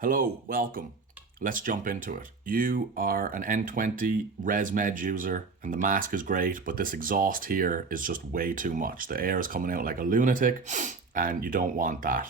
Hello, welcome. Let's jump into it. You are an N20 Resmed user and the mask is great, but this exhaust here is just way too much. The air is coming out like a lunatic and you don't want that.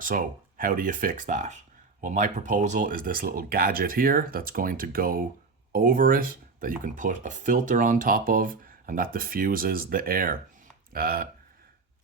So how do you fix that? Well, my proposal is this little gadget here that's going to go over it, that you can put a filter on top of, and that diffuses the air.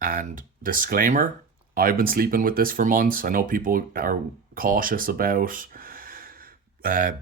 And disclaimer, I've been sleeping with this for months. I know people are cautious about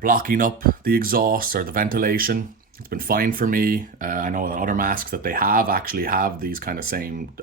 blocking up the exhaust or the ventilation. It's been fine for me. I know that other masks that they have actually have these kind of same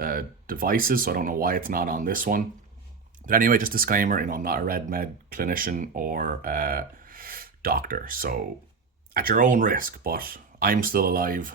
devices, so I don't know why it's not on this one. But anyway, just disclaimer, I'm not a RedMed clinician or doctor, so at your own risk, but I'm still alive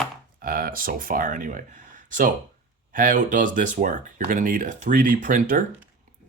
so far anyway. So how does this work? You're going to need a 3D printer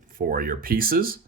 for your pieces.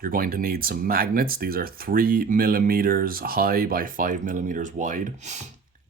You're going to need some magnets. These are 3 millimeters high by 5 millimeters wide.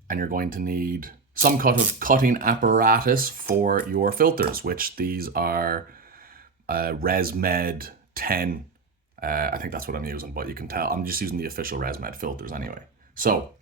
And you're going to need some kind of cutting apparatus for your filters, which these are Resmed 10. I think that's what I'm using, but you can tell I'm just using the official Resmed filters anyway. So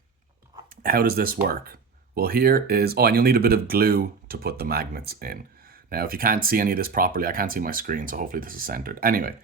how does this work? Well, here is, and you'll need a bit of glue to put the magnets in. Now, if you can't see any of this properly, I can't see my screen, so hopefully this is centered. Anyway,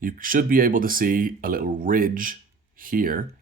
you should be able to see a little ridge here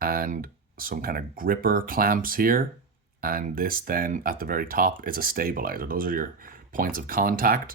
and some kind of gripper clamps here. And this then at the very top is a stabilizer. Those are your points of contact.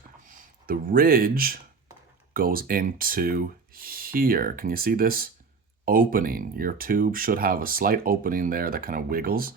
The ridge goes into here. Can you see this opening? Your tube should have a slight opening there that kind of wiggles.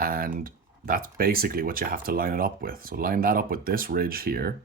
And that's basically what you have to line it up with. So line that up with this ridge here,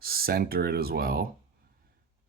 center it as well.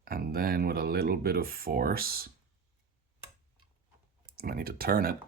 And then with a little bit of force, I might need to turn it,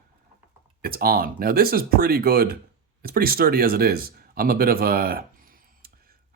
it's on. Now this is pretty good. It's pretty sturdy as it is. I'm a bit of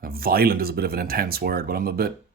violent is a bit of an intense word, but I'm a bit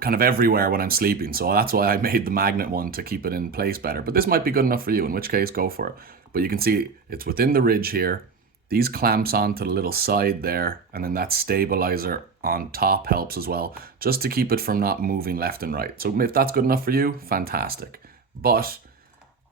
kind of everywhere when I'm sleeping. So that's why I made the magnet one to keep it in place better. But this might be good enough for you, in which case go for it. But you can see it's within the ridge here. These clamps onto the little side there, and then that stabilizer on top helps as well, just to keep it from not moving left and right. So if that's good enough for you, fantastic. But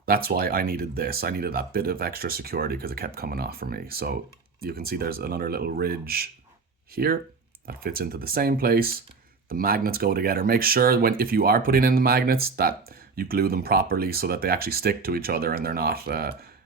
that's why I needed this. I needed that bit of extra security because it kept coming off for me. So you can see there's another little ridge here that fits into the same place. The magnets go together. Make sure if you are putting in the magnets that you glue them properly so that they actually stick to each other and they're not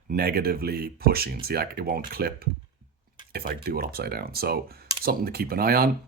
negatively pushing. See, it won't clip if I do it upside down. So something to keep an eye on.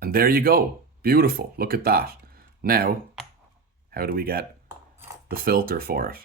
And there you go. Beautiful. Look at that. Now, how do we get the filter for it?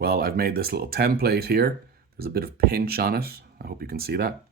Well, I've made this little template here. There's a bit of pinch on it. I hope you can see that.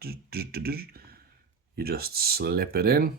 You just slip it in.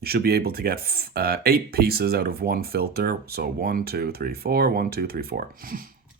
You should be able to get 8 pieces out of one filter. So 1, 2, 3, 4, 1, 2, 3, 4.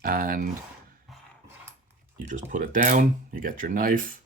And you just put it down, you get your knife,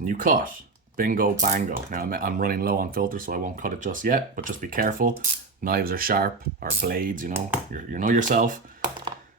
and you cut. Bingo, bango. Now I'm running low on filter, so I won't cut it just yet, but just be careful. Knives are sharp, or blades, you know yourself.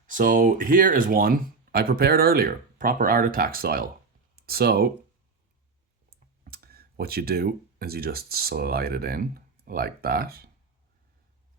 So here is one I prepared earlier, proper Art Attack style. So what you do is you just slide it in like that.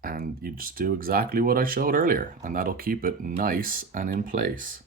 And you just do exactly what I showed earlier, and that'll keep it nice and in place.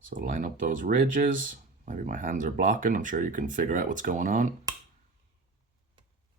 So line up those ridges. Maybe my hands are blocking. I'm sure you can figure out what's going on.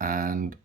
And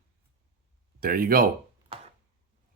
there you go.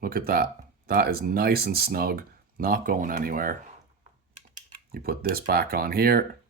Look at that. That is nice and snug, not going anywhere. You put this back on here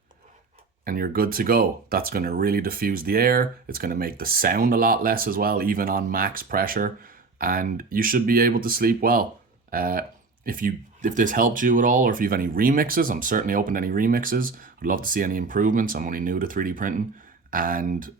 and you're good to go. That's going to really diffuse the air. It's going to make the sound a lot less as well, even on max pressure. And you should be able to sleep well. If this helped you at all, or if you have any remixes, I'm certainly open to any remixes. I'd love to see any improvements. I'm only new to 3D printing. And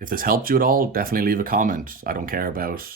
if this helped you at all, definitely leave a comment. I don't care about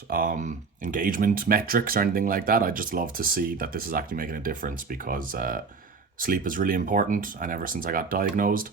engagement metrics or anything like that. I just love to see that this is actually making a difference, because sleep is really important. And ever since I got diagnosed,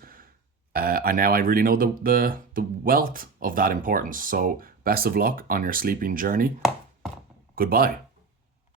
I really know the wealth of that importance. So best of luck on your sleeping journey. Goodbye.